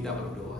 Kita berdoa.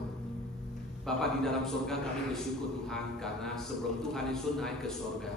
Bapa di dalam surga, kami bersyukur Tuhan karena sebelum Tuhan Yesus naik ke surga,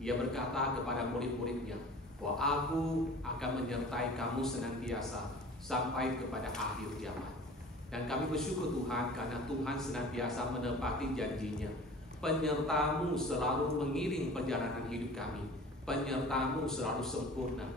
Ia berkata kepada murid-muridnya bahwa Aku akan menyertai kamu senantiasa sampai kepada akhir zaman. Dan kami bersyukur Tuhan karena Tuhan senantiasa menepati janjinya. Penyertamu selalu mengiring perjalanan hidup kami. Penyertamu selalu sempurna.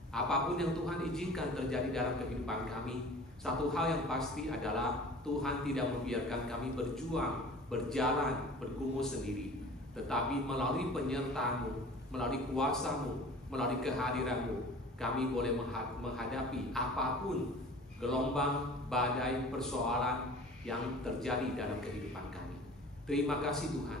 Apapun yang Tuhan izinkan terjadi dalam kehidupan kami, satu hal yang pasti adalah Tuhan tidak membiarkan kami berjuang, berjalan, bergumul sendiri. Tetapi melalui penyertaan-Mu, melalui kuasa-Mu, melalui kehadiran-Mu, kami boleh menghadapi apapun gelombang, badai, persoalan yang terjadi dalam kehidupan kami. Terima kasih Tuhan.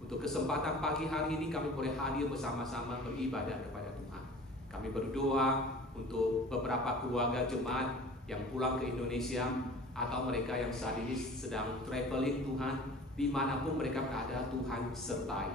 Untuk kesempatan pagi hari ini kami boleh hadir bersama-sama beribadah kepada Tuhan. Kami berdoa untuk beberapa keluarga jemaat yang pulang ke Indonesia atau mereka yang saat ini sedang traveling Tuhan, dimanapun mereka berada Tuhan sertai.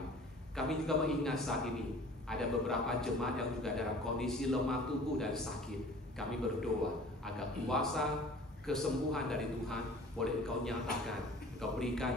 Kami juga mengingat saat ini ada beberapa jemaat yang juga dalam kondisi lemah tubuh dan sakit. Kami berdoa agar kuasa kesembuhan dari Tuhan boleh Engkau nyatakan, Engkau berikan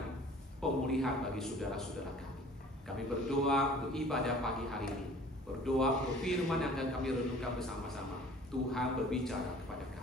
pemulihan bagi saudara-saudara kami. Kami berdoa untuk ibadah pagi hari ini, berdoa untuk firman yang akan kami renungkan bersama-sama. Tuhan berbicara kepada kami.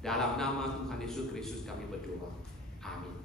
Dalam nama Tuhan Yesus Kristus kami berdoa. Amin.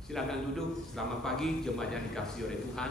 Silakan duduk. Selamat pagi jemaat yang dikasihi oleh Tuhan.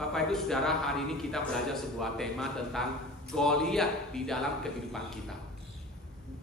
Bapak Ibu Saudara, hari ini kita belajar sebuah tema tentang Goliat di dalam kehidupan kita.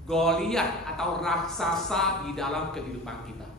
Goliat atau raksasa di dalam kehidupan kita.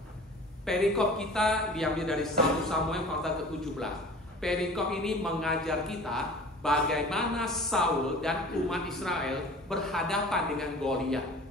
Perikop kita diambil dari 1 Samuel pasal ke-17. Perikop ini mengajar kita bagaimana Saul dan umat Israel berhadapan dengan Goliat.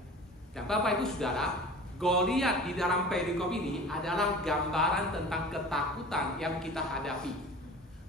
Dan Bapak Ibu Saudara, Goliat di dalam perikop ini adalah gambaran tentang ketakutan yang kita hadapi.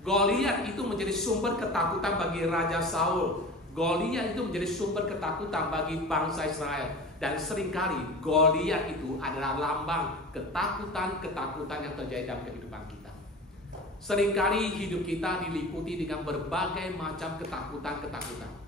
Goliat itu menjadi sumber ketakutan bagi Raja Saul. Goliat itu menjadi sumber ketakutan bagi bangsa Israel. Dan seringkali Goliat itu adalah lambang ketakutan-ketakutan yang terjadi dalam kehidupan kita. Seringkali hidup kita diliputi dengan berbagai macam ketakutan-ketakutan.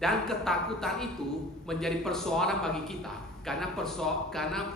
Dan ketakutan itu menjadi persoalan bagi kita. Karena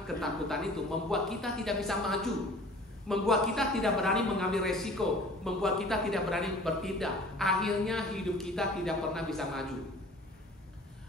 ketakutan itu membuat kita tidak bisa maju, membuat kita tidak berani mengambil resiko, membuat kita tidak berani bertindak. Akhirnya hidup kita tidak pernah bisa maju.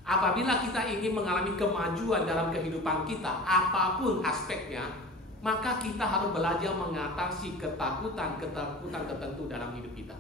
Apabila kita ingin mengalami kemajuan dalam kehidupan kita, apapun aspeknya, maka kita harus belajar mengatasi ketakutan-ketakutan tertentu dalam hidup kita.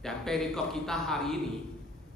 Dan perikop kita hari ini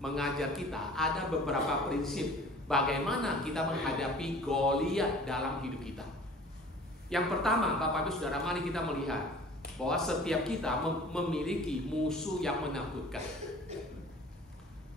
mengajar kita ada beberapa prinsip bagaimana kita menghadapi Goliat dalam hidup kita. Yang pertama, Bapak Ibu Saudara, mari kita melihat bahwa setiap kita memiliki musuh yang menakutkan.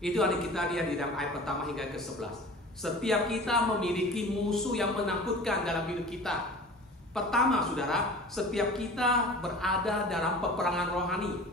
Itu yang kita lihat di dalam ayat pertama hingga ke-11. Setiap kita memiliki musuh yang menakutkan dalam hidup kita. Pertama, Saudara, setiap kita berada dalam peperangan rohani.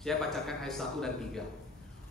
Saya bacakan ayat 1 dan 3.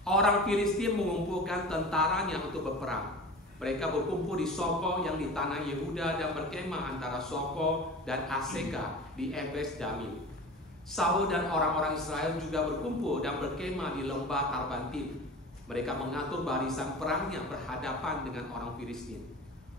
Orang Filistin mengumpulkan tentaranya untuk berperang. Mereka berkumpul di Soko yang di tanah Yehuda dan berkemah antara Soko dan Aseka di Ebes Damim. Saul dan orang-orang Israel juga berkumpul dan berkemah di lembah Karbantim. Mereka mengatur barisan perangnya berhadapan dengan orang Filistin.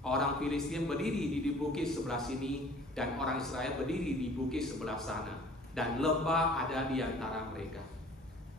Orang Filistin berdiri di bukit sebelah sini dan orang Israel berdiri di bukit sebelah sana. Dan lembah ada di antara mereka.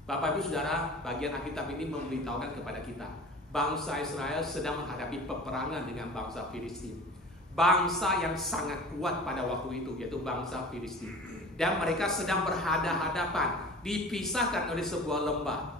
Bapak Ibu Saudara, bagian Alkitab ini memberitahukan kepada kita, bangsa Israel sedang menghadapi peperangan dengan bangsa Filistin. Bangsa yang sangat kuat pada waktu itu, yaitu bangsa Filistin. Dan mereka sedang berhadapan, dipisahkan oleh sebuah lembah.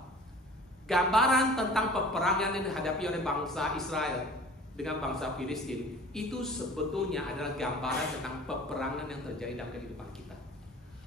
Gambaran tentang peperangan yang dihadapi oleh bangsa Israel dengan bangsa Filistin itu sebetulnya adalah gambaran tentang peperangan yang terjadi dalam kehidupan kita.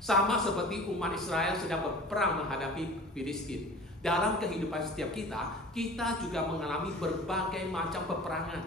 Sama seperti umat Israel sedang berperang menghadapi Filistin. Dalam kehidupan setiap kita, kita juga mengalami berbagai macam peperangan.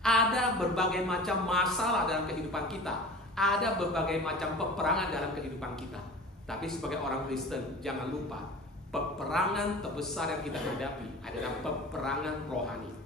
Ada berbagai macam masalah dalam kehidupan kita. Ada berbagai macam peperangan dalam kehidupan kita. Tapi sebagai orang Kristen, jangan lupa, peperangan terbesar yang kita hadapi adalah peperangan rohani.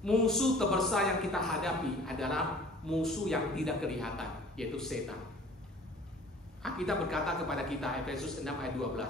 Musuh terbesar yang kita hadapi adalah musuh yang tidak kelihatan, yaitu setan. Alkitab berkata kepada kita, Efesus 6 ayat 12,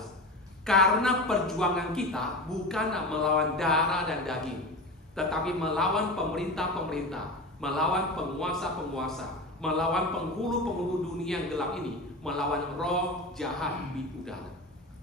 karena perjuangan kita bukanlah melawan darah dan daging, tetapi melawan pemerintah-pemerintah, melawan penguasa-penguasa, melawan penghulu-penghulu dunia yang gelap ini, melawan roh jahat di udara.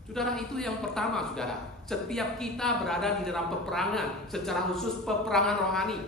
Saudara, itu yang pertama, saudara. Setiap kita berada di dalam peperangan, secara khusus peperangan rohani.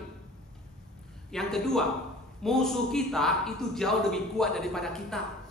Yang kedua, musuh kita itu jauh lebih kuat daripada kita.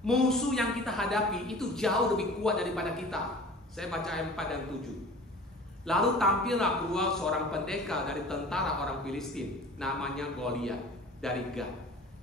Musuh yang kita hadapi itu jauh lebih kuat daripada kita. Saya baca ayat 4 dan 7. Lalu tampillah keluar seorang pendekar dari tentara orang Filistin, namanya Goliat dari Gat.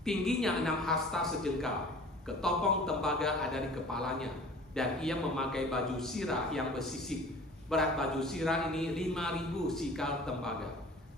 Tingginya 6 hasta sejengkal, ketopong tembaga ada di kepalanya, dan ia memakai baju sirah yang bersisik. Berat baju sirah ini 5.000 sikal tembaga.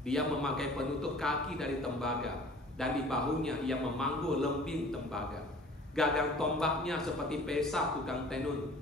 Dia memakai penutup kaki dari tembaga, dan di bahunya ia memanggul lembing tembaga. Gagang tombaknya seperti pesak tukang tenun,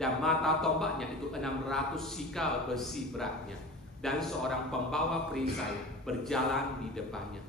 dan mata tombaknya itu 600 sikal besi beratnya. Dan seorang pembawa perisai berjalan di depannya.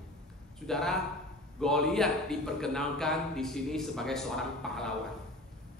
Saudara, Goliat diperkenalkan di sini sebagai seorang pahlawan,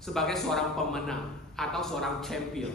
sebagai seorang pemenang atau seorang champion.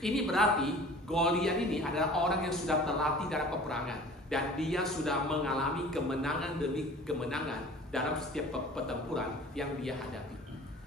Ini berarti Goliat ini adalah orang yang sudah terlatih dalam peperangan, dan dia sudah mengalami kemenangan demi kemenangan dalam setiap pertempuran yang dia hadapi.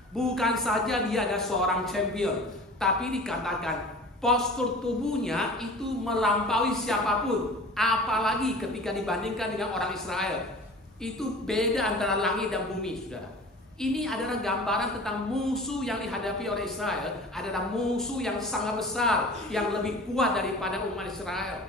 Bukan saja dia ada seorang champion, tapi dikatakan postur tubuhnya itu melampaui siapapun, apalagi ketika dibandingkan dengan orang Israel. Itu beda antara langit dan bumi, saudara. Ini adalah gambaran tentang musuh yang dihadapi oleh Israel, adalah musuh yang sangat besar, yang lebih kuat daripada umat Israel.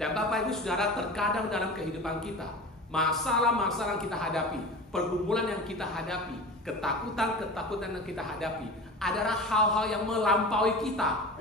Dan Bapak Ibu Saudara, terkadang dalam kehidupan kita, masalah-masalah yang kita hadapi, pergumulan yang kita hadapi, ketakutan-ketakutan yang kita hadapi, adalah hal-hal yang melampaui kita,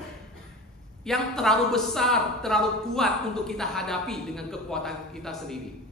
yang terlalu besar, terlalu kuat untuk kita hadapi dengan kekuatan kita sendiri.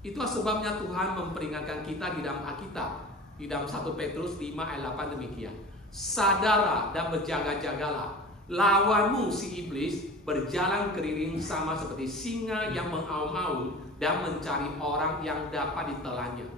Itulah sebabnya Tuhan memperingatkan kita di dalam Alkitab, di dalam 1 Petrus 5 ayat 8 demikian. Sadarlah dan berjaga-jagalah, lawanmu si iblis berjalan keliling sama seperti singa yang mengaum-aum dan mencari orang yang dapat ditelannya.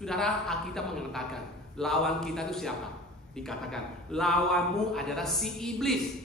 Saudara, Alkitab mengatakan lawan kita itu siapa? Dikatakan lawanmu adalah si iblis.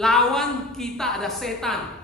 Lawan kita ada setan.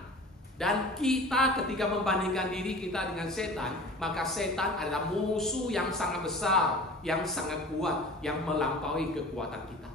Dan kita ketika membandingkan diri kita dengan setan, maka setan adalah musuh yang sangat besar, yang sangat kuat, yang melampaui kekuatan kita.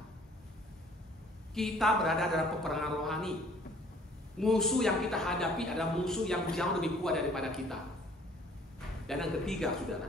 Kita berada dalam peperangan rohani. Musuh yang kita hadapi adalah musuh yang jauh lebih kuat daripada kita. Dan yang ketiga, saudara,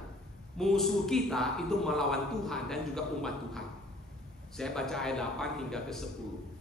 musuh kita itu melawan Tuhan dan juga umat Tuhan. Saya baca ayat 8 hingga ke 10.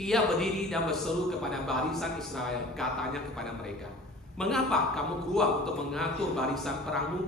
Ia berdiri dan berseru kepada barisan Israel, katanya kepada mereka, mengapa kamu keluar untuk mengatur barisan perangmu?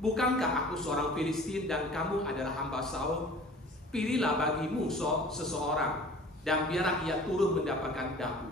Bukankah aku seorang Filistin dan kamu adalah hamba Saul? Pilihlah bagimu seseorang, dan biarlah ia turun mendapatkan daku.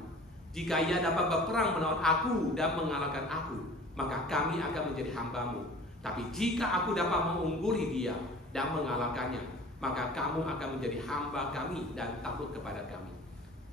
Jika ia dapat berperang melawan aku dan mengalahkan aku, maka kami akan menjadi hambamu. Tapi jika aku dapat mengungguli dia dan mengalahkannya, maka kamu akan menjadi hamba kami dan takluk kepada kami.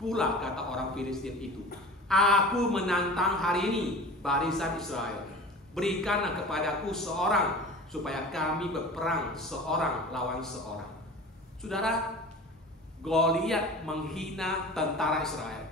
Pula kata orang Filistin itu, aku menantang hari ini barisan Israel. Berikanlah kepadaku seorang supaya kami berperang seorang lawan seorang. Saudara, Goliat menghina tentara Israel.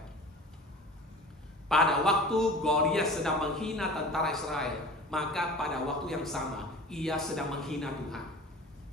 Pada waktu Goliat sedang menghina tentara Israel, maka pada waktu yang sama ia sedang menghina Tuhan.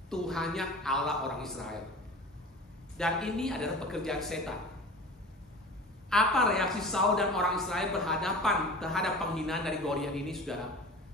Tuhannya Allah orang Israel. Dan ini adalah pekerjaan setan. Apa reaksi Saul dan orang Israel berhadapan terhadap penghinaan dari Goliat ini, saudara?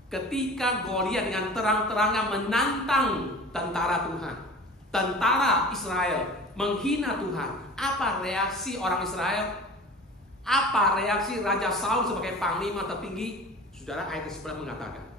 Ketika Goliat dengan terang-terangnya menantang tentara Tuhan, tentara Israel menghina Tuhan, apa reaksi orang Israel? Apa reaksi Raja Saul sebagai panglima tertinggi? Saudara, ayat ke-9 mengatakan,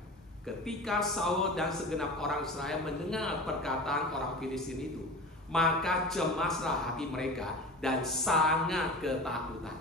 ketika Saul dan segenap orang Israel mendengar perkataan orang Filistin itu, maka cemaslah hati mereka dan sangat ketakutan.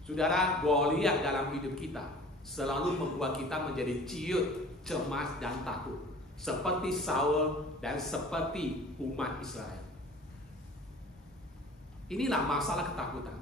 Saudara, Goliat dalam hidup kita selalu membuat kita menjadi ciut, cemas, dan takut, seperti Saul dan seperti umat Israel. Inilah masalah ketakutan.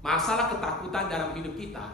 Masalah ketakutan dalam hidup kita,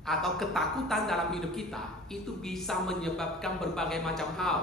atau ketakutan dalam hidup kita, itu bisa menyebabkan berbagai macam hal.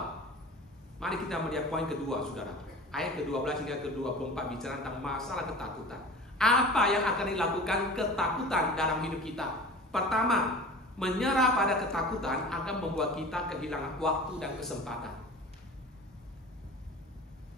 Mari kita melihat poin kedua, saudara. Ayat ke-12 hingga ke-24 bicara tentang masalah ketakutan. Apa yang akan dilakukan ketakutan dalam hidup kita? Pertama, menyerah pada ketakutan akan membuat kita kehilangan waktu dan kesempatan.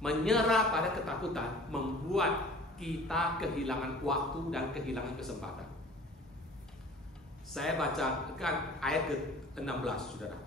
Menyerah pada ketakutan membuat kita kehilangan waktu dan kehilangan kesempatan. Saya bacakan ayat ke-16, saudara.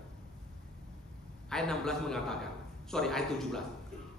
Ayat 16 mengatakan, ayat 17.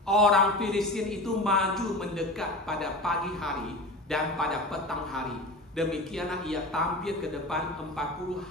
Orang Filistin itu maju mendekat pada pagi hari dan pada petang hari. Demikianlah ia tampil ke depan 40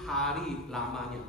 hari lamanya.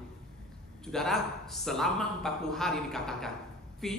Saudara, selama 40 hari dikatakan,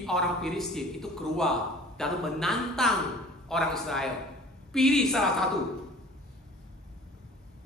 orang Filistin itu keluar lalu menantang orang Israel. Pilih salah satu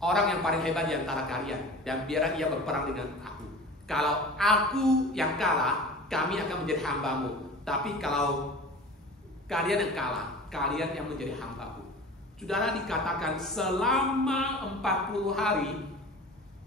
orang yang paling hebat di antara kalian dan biarlah ia berperang dengan aku. Kalau aku yang kalah, kami akan menjadi hambamu. Tapi kalau kalian yang kalah, kalian yang menjadi hambaku. Saudara, dikatakan selama 40 hari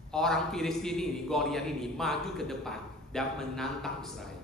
orang Filistin ini, Goliat ini maju ke depan dan menantang Israel.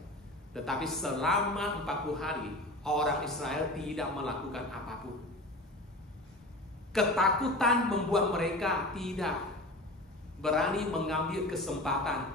Tetapi selama 40 hari orang Israel tidak melakukan apapun. Ketakutan membuat mereka tidak berani mengambil kesempatan.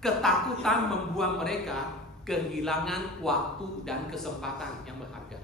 Ketakutan membuat mereka kehilangan waktu dan kesempatan yang berharga.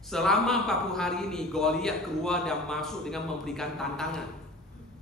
Selama 40 hari ini Goliat keluar dan masuk dengan memberikan tantangan.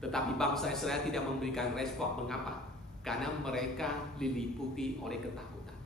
Tetapi bangsa Israel tidak memberikan respon. Mengapa? Karena mereka diliputi oleh ketakutan.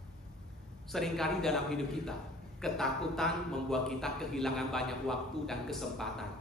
Seringkali dalam hidup kita, ketakutan membuat kita kehilangan banyak waktu dan kesempatan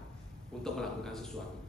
untuk melakukan sesuatu.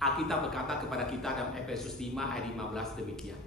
Alkitab berkata kepada kita dalam Efesus 5 ayat 15 demikian.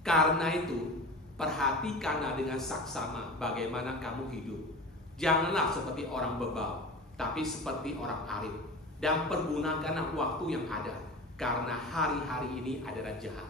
Karena itu, perhatikanlah dengan saksama bagaimana kamu hidup. Janganlah seperti orang bebal, tapi seperti orang alim. Dan pergunakanlah waktu yang ada, karena hari-hari ini adalah jahat.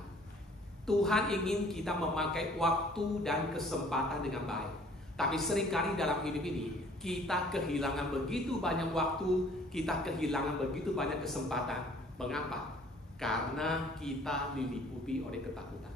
Tuhan ingin kita memakai waktu dan kesempatan dengan baik. Tapi seringkali dalam hidup ini, kita kehilangan begitu banyak waktu, kita kehilangan begitu banyak kesempatan. Mengapa? Karena kita diliputi oleh ketakutan.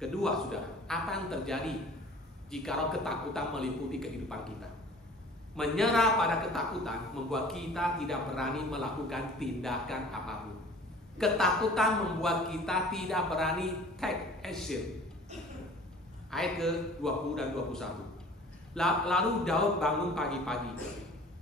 Kedua, saudara, apa yang terjadi jika ketakutan meliputi kehidupan kita? Menyerah pada ketakutan membuat kita tidak berani melakukan tindakan apapun. Ketakutan membuat kita tidak berani take action. Ayat ke-20 dan 21. Lalu Daud bangun pagi-pagi.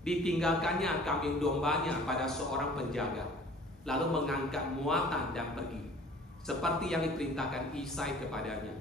Ditinggalkannya kambing dombanya pada seorang penjaga. Lalu mengangkat muatan dan pergi. Seperti yang diperintahkan Isai kepadanya.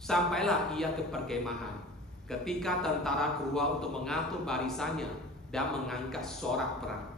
Sampailah ia ke perkemahan. Ketika tentara keluar untuk mengatur barisannya dan mengangkat sorak perang.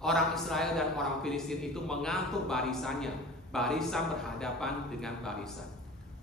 Orang Israel dan orang Filistin itu mengatur barisannya. Barisan berhadapan dengan barisan.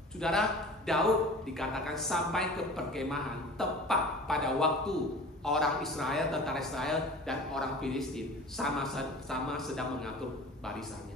Saudara, Daud dikatakan sampai ke perkemahan tepat pada waktu orang Israel, tentara Israel dan orang Filistin sama sedang mengatur barisannya.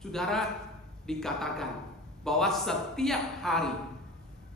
Saudara, dikatakan bahwa setiap hari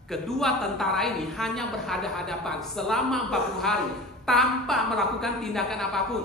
kedua tentara ini hanya berhadapan selama 40 hari tanpa melakukan tindakan apapun.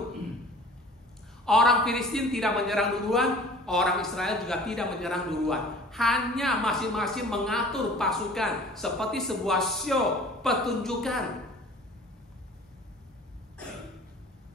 Orang Filistin tidak menyerang duluan, orang Israel juga tidak menyerang duluan. Hanya masing-masing mengatur pasukan seperti sebuah show, pertunjukan.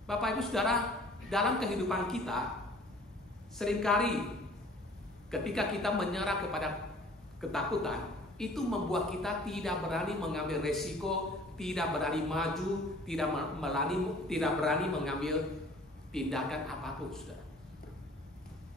Bapak Ibu Saudara, dalam kehidupan kita seringkali ketika kita menyerah kepada ketakutan, itu membuat kita tidak berani mengambil resiko, tidak berani maju, tidak berani mengambil tindakan apapun, saudara.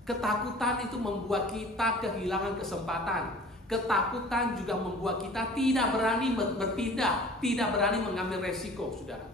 Ketakutan itu membuat kita kehilangan kesempatan. Ketakutan juga membuat kita tidak berani bertindak, tidak berani mengambil resiko, saudara.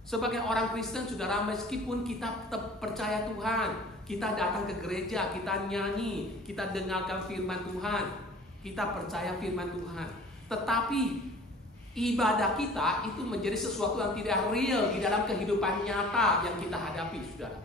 Sebagai orang Kristen, saudara, meskipun kita tetap percaya Tuhan, kita datang ke gereja, kita nyanyi, kita dengarkan firman Tuhan, kita percaya firman Tuhan, tetapi ibadah kita itu menjadi sesuatu yang tidak real di dalam kehidupan nyata yang kita hadapi, saudara.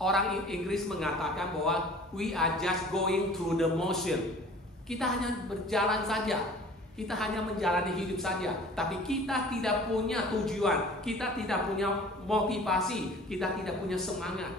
Orang Inggris mengatakan bahwa we are just going through the motion. Kita hanya berjalan saja, kita hanya menjalani hidup saja, tapi kita tidak punya tujuan, kita tidak punya motivasi, kita tidak punya semangat.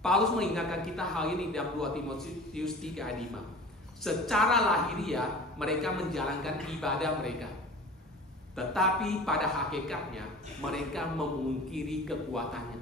Paulus mengingatkan kita hal ini dalam 2 Timotius 3 ayat 5. Secara lahiriah mereka menjalankan ibadah mereka. Tetapi pada hakikatnya mereka memungkiri kekuatannya.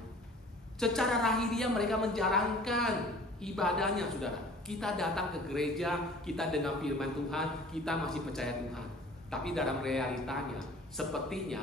Secara lahiriah mereka menjalankan ibadahnya, saudara. Kita datang ke gereja, kita dengar firman Tuhan, kita masih percaya Tuhan. Tapi dalam realitanya, sepertinya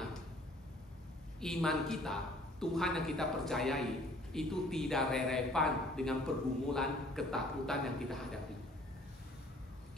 iman kita, Tuhan yang kita percayai, itu tidak relevan dengan pergumulan ketakutan yang kita hadapi.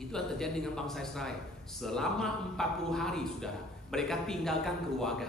Itu yang terjadi dengan bangsa Israel. Selama 40 hari, saudara, mereka tinggalkan keluarga.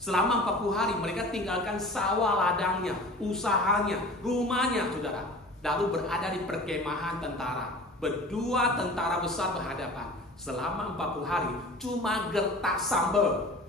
Selama 40 hari mereka tinggalkan sawah ladangnya, usahanya, rumahnya, saudara. Lalu berada di perkemahan tentara. Berdua tentara besar berhadapan. Selama 40 hari cuma gertak sambal.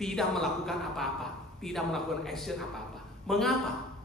Tidak melakukan apa-apa, tidak melakukan action apa-apa. Mengapa?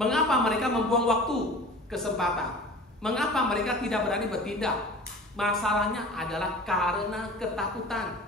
Mengapa mereka membuang waktu, kesempatan? Mengapa mereka tidak berani bertindak? Masalahnya adalah karena ketakutan.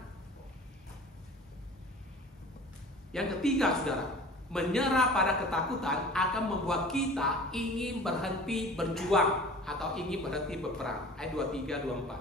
Yang ketiga, saudara, menyerah pada ketakutan akan membuat kita ingin berhenti berjuang atau ingin berhenti berperang. Ayat 23-24.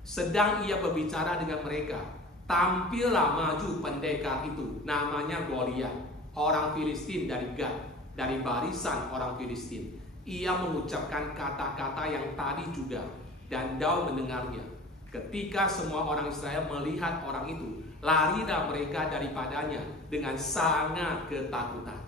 Sedang ia berbicara dengan mereka, tampillah maju pendekar itu, namanya Goliat, orang Filistin dari Gad, dari barisan orang Filistin. Ia mengucapkan kata-kata yang tadi juga, dan Daud mendengarnya. Ketika semua orang Israel melihat orang itu, larilah mereka daripadanya dengan sangat ketakutan.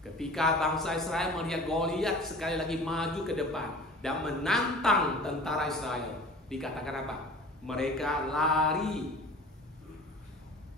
Ketika bangsa Israel melihat Goliat sekali lagi maju ke depan dan menantang tentara Israel, dikatakan apa? Mereka lari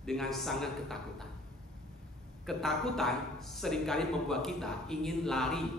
dengan sangat ketakutan. Ketakutan seringkali membuat kita ingin lari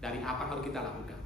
dari apa yang harus kita lakukan.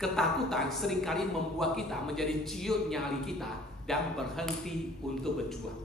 Ketakutan seringkali membuat kita menjadi ciut nyali kita dan berhenti untuk berjuang.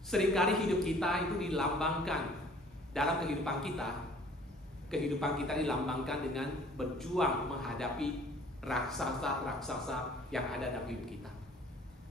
Seringkali hidup kita itu dilambangkan dalam kehidupan kita. Kehidupan kita dilambangkan dengan berjuang menghadapi raksasa-raksasa yang ada dalam hidup kita.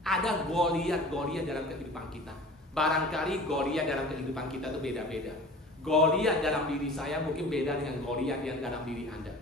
Ada Goliat dalam kehidupan kita. Barangkali Goliat dalam kehidupan kita itu beda-beda. Goliat dalam diri saya mungkin beda dengan Goliat yang dalam diri Anda.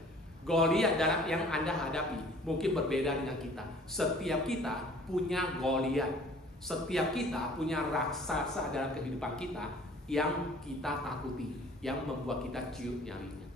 Goliat dalam yang Anda hadapi mungkin berbeda dengan kita. Setiap kita punya Goliat. Setiap kita punya raksasa dalam kehidupan kita yang kita takuti, yang membuat kita ciut nyalinya.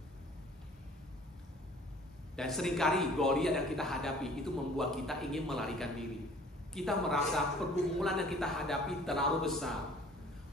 Dan seringkali Goliat yang kita hadapi itu membuat kita ingin melarikan diri. Kita merasa pergumulan yang kita hadapi terlalu besar.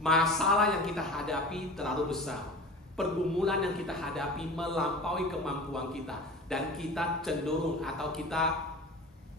Masalah yang kita hadapi terlalu besar. Pergumulan yang kita hadapi melampaui kemampuan kita. Dan kita cenderung atau kita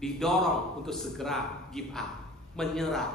didorong untuk segera give up, menyerah,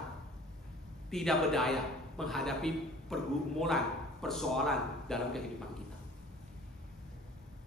tidak berdaya menghadapi pergumulan, persoalan dalam kehidupan kita.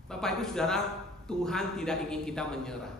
Bapak Ibu Saudara, Tuhan tidak ingin kita menyerah.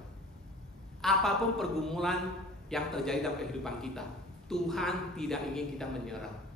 Apapun pergumulan yang terjadi dalam kehidupan kita, Tuhan tidak ingin kita menyerah.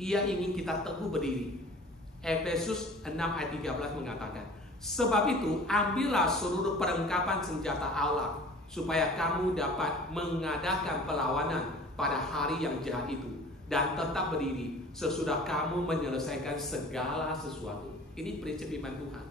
Ia ingin kita teguh berdiri. Efesus 6 ayat 13 mengatakan, sebab itu ambillah seluruh perlengkapan senjata Allah, supaya kamu dapat mengadakan perlawanan pada hari yang jahat itu, dan tetap berdiri sesudah kamu menyelesaikan segala sesuatu. Ini prinsip iman Tuhan.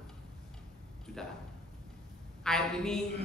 Sudah. Ayat ini,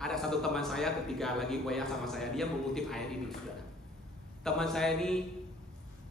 ada satu teman saya ketika lagi WA sama saya, dia mengutip ayat ini, saudara. Teman saya ini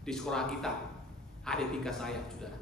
di sekolah kita, adik tingkat saya, saudara.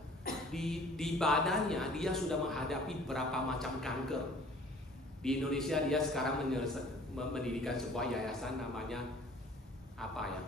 Di badannya dia sudah menghadapi berapa macam kanker. Di Indonesia dia sekarang mendirikan sebuah yayasan namanya apa ya?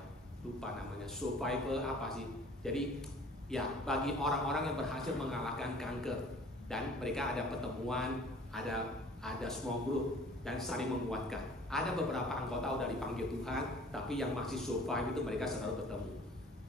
Lupa namanya, Survivor apa sih? Jadi ya bagi orang-orang yang berhasil mengalahkan kanker, dan mereka ada pertemuan, ada small group dan saling menguatkan. Ada beberapa anggota udah dipanggil Tuhan, tapi yang masih survive itu mereka selalu bertemu.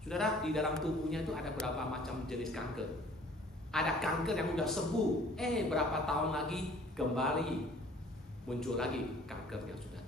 Saudara, di dalam tubuhnya itu ada berapa macam jenis kanker. Ada kanker yang udah sembuh, berapa tahun lagi kembali muncul lagi kankernya, saudara.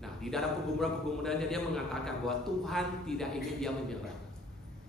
Nah, di dalam pergumulan-pergumulannya dia mengatakan bahwa Tuhan tidak ingin dia menyerah.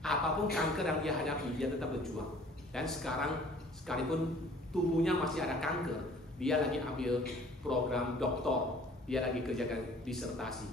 Apapun kanker yang dia hadapi, dia tetap berjuang. Dan sekarang, sekalipun tubuhnya masih ada kanker, dia lagi ambil program doktor, dia lagi kerjakan disertasi,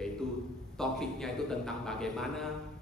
yaitu topiknya itu tentang bagaimana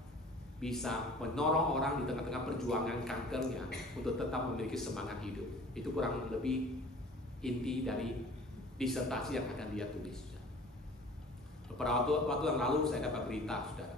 bisa menolong orang di tengah-tengah perjuangan kankernya untuk tetap memiliki semangat hidup. Itu kurang lebih inti dari disertasi yang akan dia tulis. Beberapa waktu yang lalu saya dapat berita, saudara,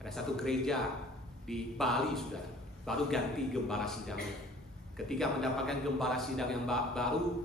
ada satu gereja di Bali, saudara, baru ganti gembala sidangnya. Ketika mendapatkan gembala sidang yang baru,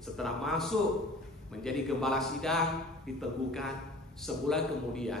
setelah masuk menjadi gembala sidang, diteguhkan sebulan kemudian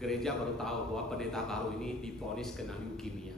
gereja baru tahu bahwa pendeta baru ini divonis kena leukemia.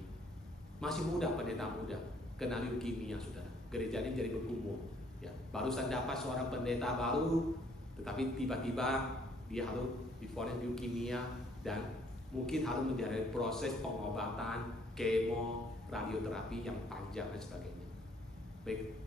Masih muda, pendeta muda, kena leukemia, saudara. Gereja ini jadi bergumul. Ya, barusan dapat seorang pendeta baru, tetapi tiba-tiba dia harus divonis leukemia dan mungkin harus menjalani proses pengobatan, kemo, radioterapi yang panjang dan sebagainya.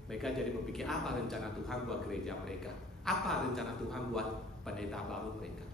Mereka jadi berpikir, apa rencana Tuhan buat gereja mereka? Apa rencana Tuhan buat pendeta baru mereka?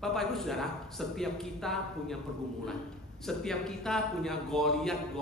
Bapak Ibu Saudara, setiap kita punya pergumulan. Setiap kita punya goliat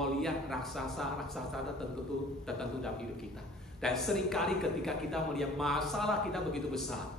raksasa tertentu dalam hidup kita. Dan seringkali ketika kita melihat masalah kita begitu besar,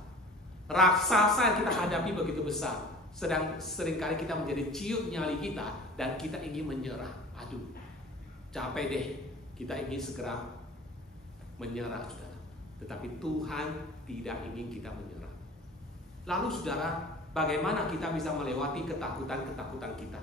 raksasa yang kita hadapi begitu besar, seringkali kita menjadi ciut nyali kita dan kita ingin menyerah. Aduh, capek deh, kita ingin segera menyerah, saudara. Tetapi Tuhan tidak ingin kita menyerah. Lalu saudara, bagaimana kita bisa melewati ketakutan-ketakutan kita?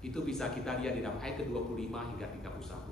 Itu bisa kita lihat di dalam ayat ke-25 hingga 31.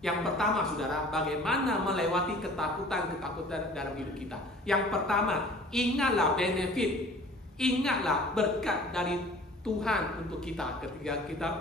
Yang pertama, saudara, bagaimana melewati ketakutan-ketakutan dalam hidup kita? Yang pertama, ingatlah benefit, ingatlah berkat dari Tuhan untuk kita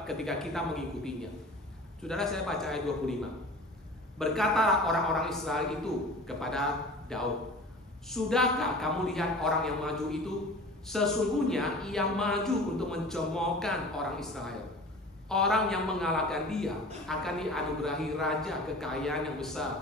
ketika kita mengikutinya. Saudara, saya baca ayat 25. Berkata orang-orang Israel itu kepada Daud, sudahkah kamu lihat orang yang maju itu? Sesungguhnya ia maju untuk mencemoohkan orang Israel. Orang yang mengalahkan dia akan dianugerahi raja kekayaan yang besar.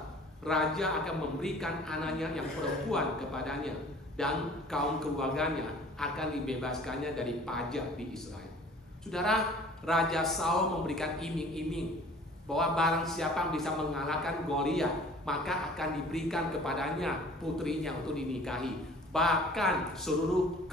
Raja akan memberikan anaknya yang perempuan kepadanya, dan kaum keluarganya akan dibebaskannya dari pajak di Israel. Saudara, Raja Saul memberikan iming-iming bahwa barang siapa yang bisa mengalahkan Goliat, maka akan diberikan kepadanya putrinya untuk dinikahi. Bahkan seluruh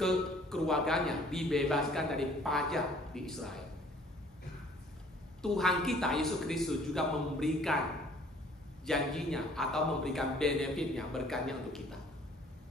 keluarganya dibebaskan dari pajak di Israel. Tuhan kita Yesus Kristus juga memberikan janjinya atau memberikan benefitnya, berkatnya untuk kita.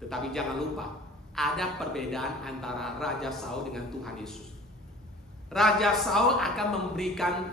Tetapi jangan lupa, ada perbedaan antara Raja Saul dengan Tuhan Yesus. Raja Saul akan memberikan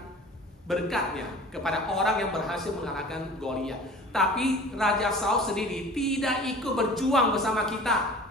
berkatnya kepada orang yang berhasil mengalahkan Goliat. Tapi Raja Saul sendiri tidak ikut berjuang bersama kita.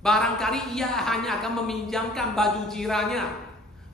Barangkali ia hanya akan meminjamkan baju jiranya.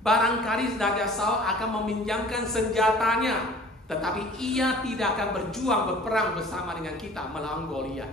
Barangkali Raja Saul akan meminjamkan senjatanya, tetapi ia tidak akan berjuang berperang bersama dengan kita melawan Goliat.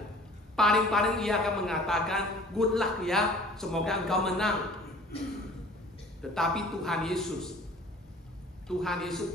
Paling-paling ia akan mengatakan, good luck ya, semoga engkau menang. Tetapi Tuhan Yesus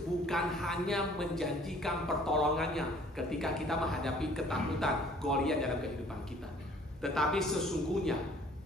bukan hanya menjanjikan pertolongannya ketika kita menghadapi ketakutan Goliat dalam kehidupan kita. Tetapi sesungguhnya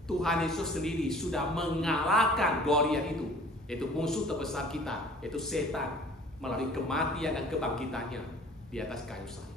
Tuhan Yesus sendiri sudah mengalahkan Goliat itu. Itu musuh terbesar kita, yaitu setan, melalui kematian dan kebangkitannya di atas kayu salib.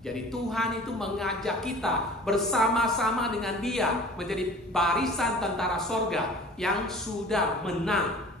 Jadi Tuhan itu mengajak kita bersama-sama dengan Dia menjadi barisan tentara sorga yang sudah menang.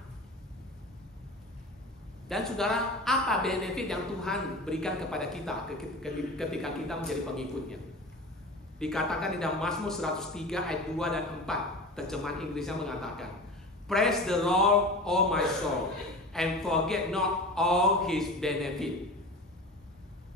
Dan saudara, apa benefit yang Tuhan berikan kepada kita ketika kita menjadi pengikutnya? Dikatakan di dalam Mazmur 103 ayat 2 dan 4, terjemahan Inggrisnya mengatakan, praise the Lord, O my soul, and forget not all His benefit,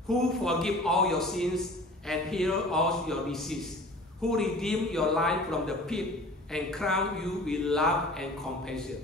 who forgive all your sins and heal all your disease, who redeem your life from the pit and crown you with love and compassion.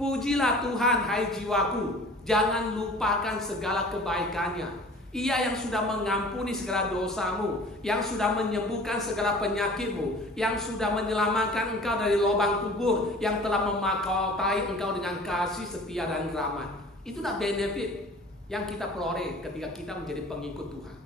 Pujilah Tuhan, hai jiwaku, jangan lupakan segala kebaikannya. Ia yang sudah mengampuni segala dosamu, yang sudah menyembuhkan segala penyakitmu, yang sudah menyelamatkan engkau dari lubang kubur, yang telah memahkotai engkau dengan kasih setia dan rahmat. Itulah benefit yang kita peroleh ketika kita menjadi pengikut Tuhan.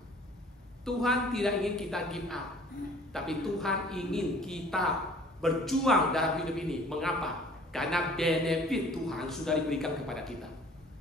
Tuhan tidak ingin kita give up, tapi Tuhan ingin kita berjuang dalam hidup ini. Mengapa? Karena benefit Tuhan sudah diberikan kepada kita.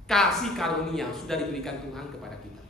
Kasih karunia sudah diberikan Tuhan kepada kita.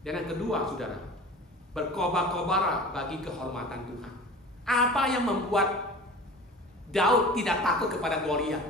Dan yang kedua, saudara, berkobar-kobarlah bagi kehormatan Tuhan. Apa yang membuat Daud tidak takut kepada Goliat?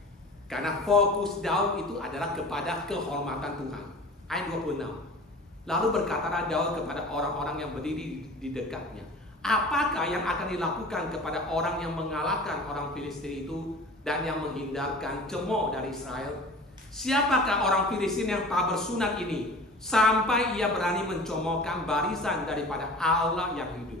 Karena fokus Daud itu adalah kepada kehormatan Tuhan. Ayat 26. Lalu berkatalah Daud kepada orang-orang yang berdiri di dekatnya, apakah yang akan dilakukan kepada orang yang mengalahkan orang Filistin itu dan yang menghindarkan cemooh dari Israel? Siapakah orang Filistin yang tak bersunat ini sampai ia berani mencomokkan barisan daripada Allah yang hidup?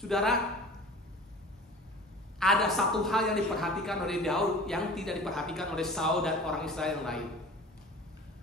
Saudara, ada satu hal yang diperhatikan oleh Daud yang tidak diperhatikan oleh Saul dan orang Israel yang lain.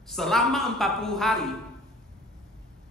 Selama 40 hari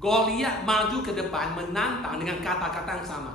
Goliat maju ke depan menantang dengan kata-kata yang sama.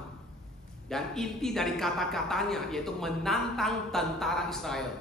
Dan inti dari kata-katanya yaitu menantang tentara Israel.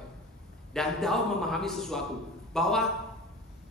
Dan Daud memahami sesuatu, bahwa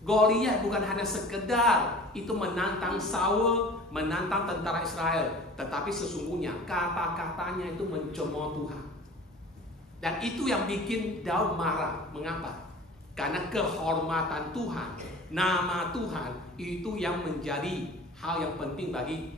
Goliat bukan hanya sekedar itu menantang Saul, menantang tentara Israel, tetapi sesungguhnya kata-katanya itu mencemooh Tuhan. Dan itu yang bikin Daud marah. Mengapa? Karena kehormatan Tuhan, nama Tuhan itu yang menjadi hal yang penting bagi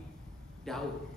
Daud.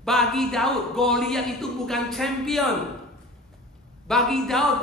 Bagi Daud, Goliat itu bukan champion. Bagi Daud,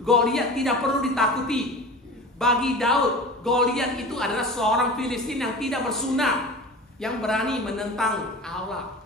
Goliat tidak perlu ditakuti. Bagi Daud, Goliat itu adalah seorang Filistin yang tidak bersunat, yang berani menentang Allah.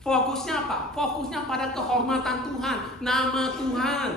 Fokusnya apa? Fokusnya pada kehormatan Tuhan, nama Tuhan.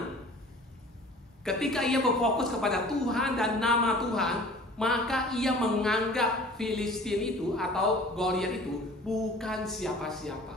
Ketika ia berfokus kepada Tuhan dan nama Tuhan, maka ia menganggap Filistin itu atau Goliat itu bukan siapa-siapa.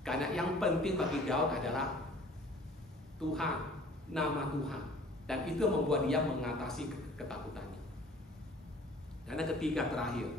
Karena yang penting bagi Daud adalah Tuhan, nama Tuhan. Dan itu membuat dia mengatasi ketakutannya. Dan yang ketiga terakhir,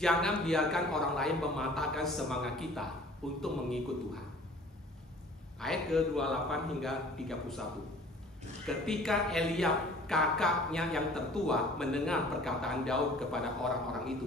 jangan biarkan orang lain mematahkan semangat kita untuk mengikut Tuhan. Ayat ke-28 hingga 31. Ketika Eliab, kakaknya yang tertua, mendengar perkataan Daud kepada orang-orang itu,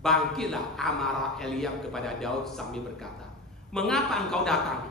bangkitlah amarah Eliab kepada Daud sambil berkata, mengapa engkau datang?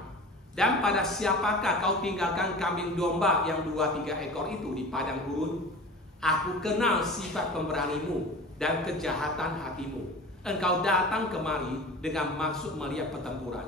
Dan pada siapakah kau tinggalkan kambing domba yang 2-3 ekor itu di padang gurun? Aku kenal sifat pemberanimu dan kejahatan hatimu. Engkau datang kemari dengan maksud melihat pertempuran.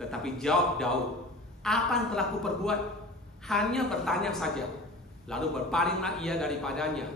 Tetapi jawab Daud, apa yang telah kuperbuat? Hanya bertanya saja. Lalu berpalinglah ia daripadanya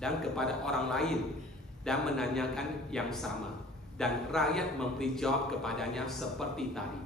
dan kepada orang lain dan menanyakan yang sama. Dan rakyat memberi jawab kepadanya seperti tadi.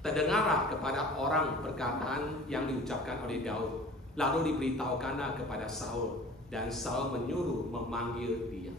Terdengarlah kepada orang perkataan yang diucapkan oleh Daud. Lalu diberitahukanlah kepada Saul. Dan Saul menyuruh memanggil dia.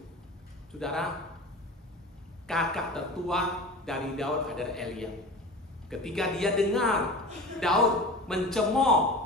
Saudara, kakak tertua dari Daud adalah Eliab. Ketika dia dengar Daud mencemooh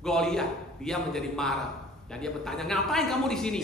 Goliat, dia menjadi marah dan dia bertanya, ngapain kamu di sini?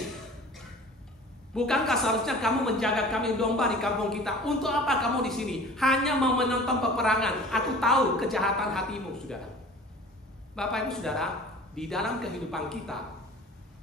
Bukankah seharusnya kamu menjaga kambing domba di kampung kita? Untuk apa kamu di sini? Hanya mau menonton peperangan. Aku tahu kejahatan hatimu, saudara. Bapak Ibu saudara, di dalam kehidupan kita,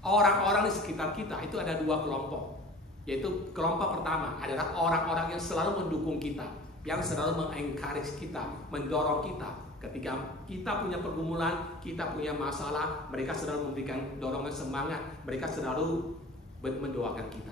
orang-orang di sekitar kita itu ada 2 kelompok. Yaitu kelompok pertama adalah orang-orang yang selalu mendukung kita, yang selalu mengencourage kita, mendorong kita. Ketika kita punya pergumulan, kita punya masalah, mereka selalu memberikan dorongan semangat, mereka selalu mendoakan kita.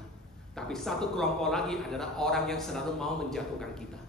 Tapi satu kelompok lagi adalah orang yang selalu mau menjatuhkan kita.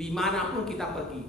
Dimanapun kita pergi,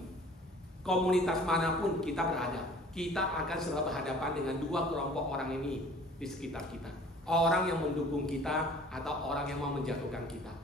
komunitas manapun kita berada, kita akan selalu berhadapan dengan 2 kelompok orang ini di sekitar kita. Orang yang mendukung kita atau orang yang mau menjatuhkan kita.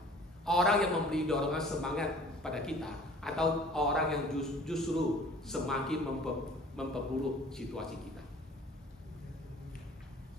Orang yang memberi dorongan semangat pada kita atau orang yang justru semakin memperburuk situasi kita.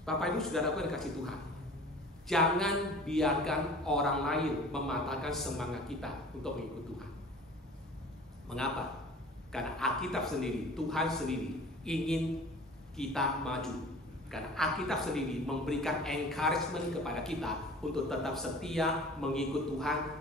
Bapak Ibu Saudaraku yang dikasihi Tuhan, jangan biarkan orang lain mematahkan semangat kita untuk mengikut Tuhan. Mengapa? Karena Alkitab sendiri, Tuhan sendiri ingin kita maju. Karena Alkitab sendiri memberikan encouragement kepada kita untuk tetap setia mengikut Tuhan.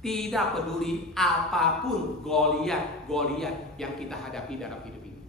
Tidak peduli apapun Goliat yang kita hadapi dalam hidup ini.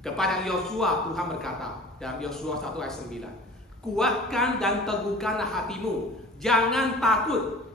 Kepada Yosua Tuhan berkata dalam Yosua 1 ayat 9, kuatkan dan teguhkanlah hatimu, jangan takut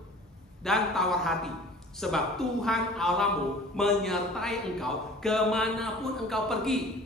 dan tawar hati, sebab Tuhan Allahmu menyertai engkau kemanapun engkau pergi.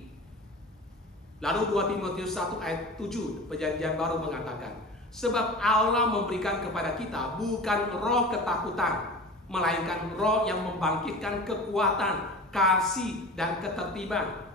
Lalu 2 Timotius 1 ayat 7 perjanjian baru mengatakan, sebab Allah memberikan kepada kita bukan roh ketakutan, melainkan roh yang membangkitkan kekuatan, kasih dan ketertiban.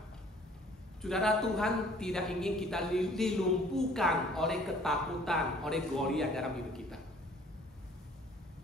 Saudara, Tuhan tidak ingin kita dilumpuhkan oleh ketakutan, oleh Goliat dalam hidup kita.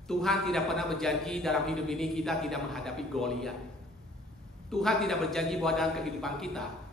Tuhan tidak pernah berjanji dalam hidup ini kita tidak menghadapi Goliat. Tuhan tidak berjanji bahwa dalam kehidupan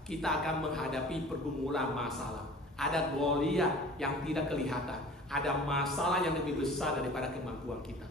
kita akan menghadapi pergumulan masalah. Ada Goliat yang tidak kelihatan. Ada masalah yang lebih besar daripada kemampuan kita.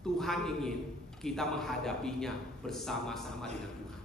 Tuhan ingin kita menghadapinya bersama-sama dengan Tuhan.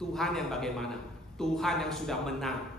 Tuhan yang bagaimana? Tuhan yang sudah menang.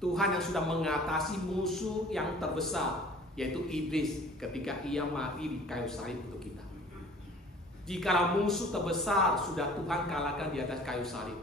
Tuhan yang sudah mengatasi musuh yang terbesar, yaitu iblis, ketika ia mati di kayu salib untuk kita. Jikalau musuh terbesar sudah Tuhan kalahkan di atas kayu salib,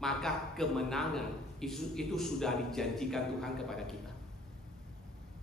maka kemenangan itu sudah dijanjikan Tuhan kepada kita.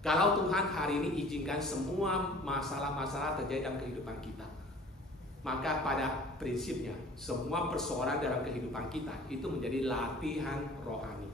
Kalau Tuhan hari ini izinkan semua masalah-masalah terjadi dalam kehidupan kita, maka pada prinsipnya semua persoalan dalam kehidupan kita itu menjadi latihan rohani.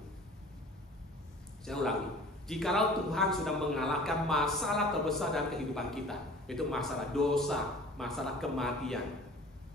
Saya ulangi, jikalau Tuhan sudah mengalahkan masalah terbesar dalam kehidupan kita, itu masalah dosa, masalah kematian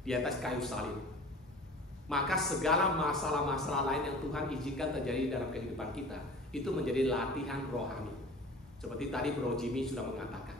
di atas kayu salib, maka segala masalah-masalah lain yang Tuhan izinkan terjadi dalam kehidupan kita itu menjadi latihan rohani. Seperti tadi Bro Jimmy sudah mengatakan,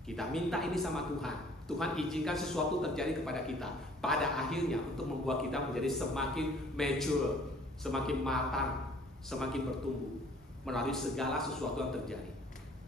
kita minta ini sama Tuhan, Tuhan izinkan sesuatu terjadi kepada kita, pada akhirnya untuk membuat kita menjadi semakin mature, semakin matang, semakin bertumbuh melalui segala sesuatu yang terjadi.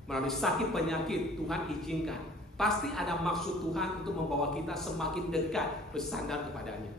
Melalui sakit penyakit Tuhan izinkan, pasti ada maksud Tuhan untuk membawa kita semakin dekat bersandar kepadanya.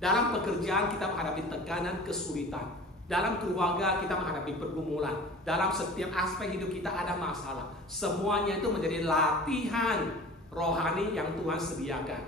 Dalam pekerjaan kita menghadapi tekanan, kesulitan. Dalam keluarga kita menghadapi pergumulan. Dalam setiap aspek hidup kita ada masalah. Semuanya itu menjadi latihan rohani yang Tuhan sediakan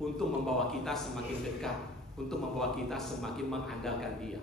untuk membawa kita semakin dekat, untuk membawa kita semakin mengandalkan Dia.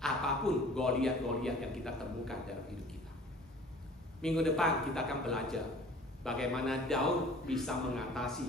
Apapun Goliat-Goliat yang kita temukan dalam hidup kita. Minggu depan kita akan belajar bagaimana Daud bisa mengatasi,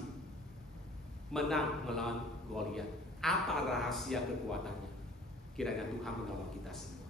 menang melawan Goliat. Apa rahasia kekuatannya? Kiranya Tuhan menolong kita semua.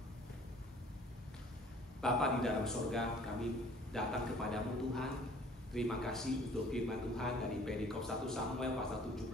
Bapa di dalam sorga, kami datang kepadamu Tuhan. Terima kasih untuk firman Tuhan dari perikop 1 Samuel pasal 17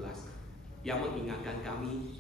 yang mengingatkan kami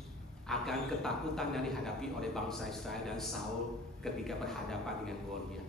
akan ketakutan yang dihadapi oleh bangsa Israel dan Saul ketika berhadapan dengan Goliat.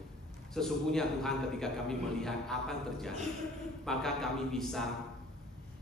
Sesungguhnya Tuhan, ketika kami melihat apa yang terjadi, maka kami bisa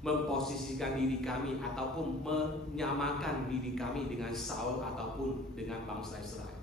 memposisikan diri kami ataupun menyamakan diri kami dengan Saul ataupun dengan bangsa Israel.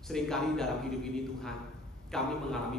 Seringkali dalam hidup ini Tuhan, kami mengalami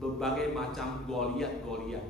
berbagai macam Goliat-Goliat.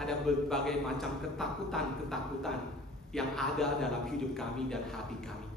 Ada berbagai macam ketakutan-ketakutan yang ada dalam hidup kami dan hati kami.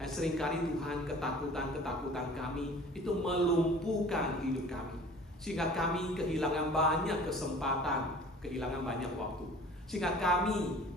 Dan seringkali Tuhan, ketakutan-ketakutan kami itu melumpuhkan hidup kami, sehingga kami kehilangan banyak kesempatan, kehilangan banyak waktu, sehingga kami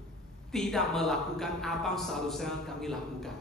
tidak melakukan apa yang seharusnya kami lakukan.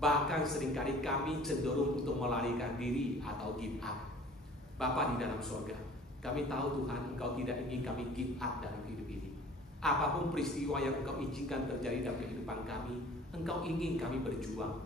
Bahkan seringkali kami cenderung untuk melarikan diri atau give up. Bapa di dalam sorga, kami tahu Tuhan, Engkau tidak ingin kami give up dalam hidup ini. Apapun peristiwa yang Engkau izinkan terjadi dalam kehidupan kami, Engkau ingin kami berjuang.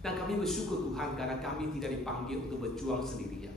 Dan kami bersyukur Tuhan karena kami tidak dipanggil untuk berjuang sendirian.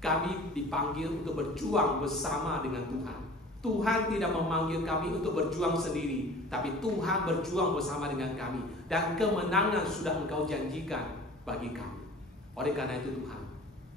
Kami dipanggil untuk berjuang bersama dengan Tuhan. Tuhan tidak memanggil kami untuk berjuang sendiri, tapi Tuhan berjuang bersama dengan kami. Dan kemenangan sudah Engkau janjikan bagi kami. Oleh karena itu Tuhan,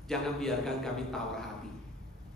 jangan biarkan kami tawar hati.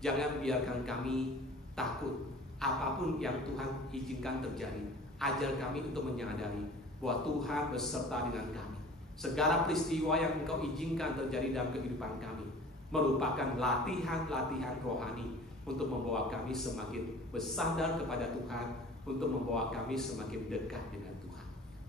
Jangan biarkan kami takut. Apapun yang Tuhan izinkan terjadi, ajar kami untuk menyadari bahwa Tuhan beserta dengan kami. Segala peristiwa yang Engkau izinkan terjadi dalam kehidupan kami merupakan latihan-latihan rohani untuk membawa kami semakin bersandar kepada Tuhan, untuk membawa kami semakin dekat dengan Tuhan.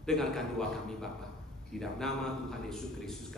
Dengarkan doa kami Bapa, di dalam nama Tuhan Yesus Kristus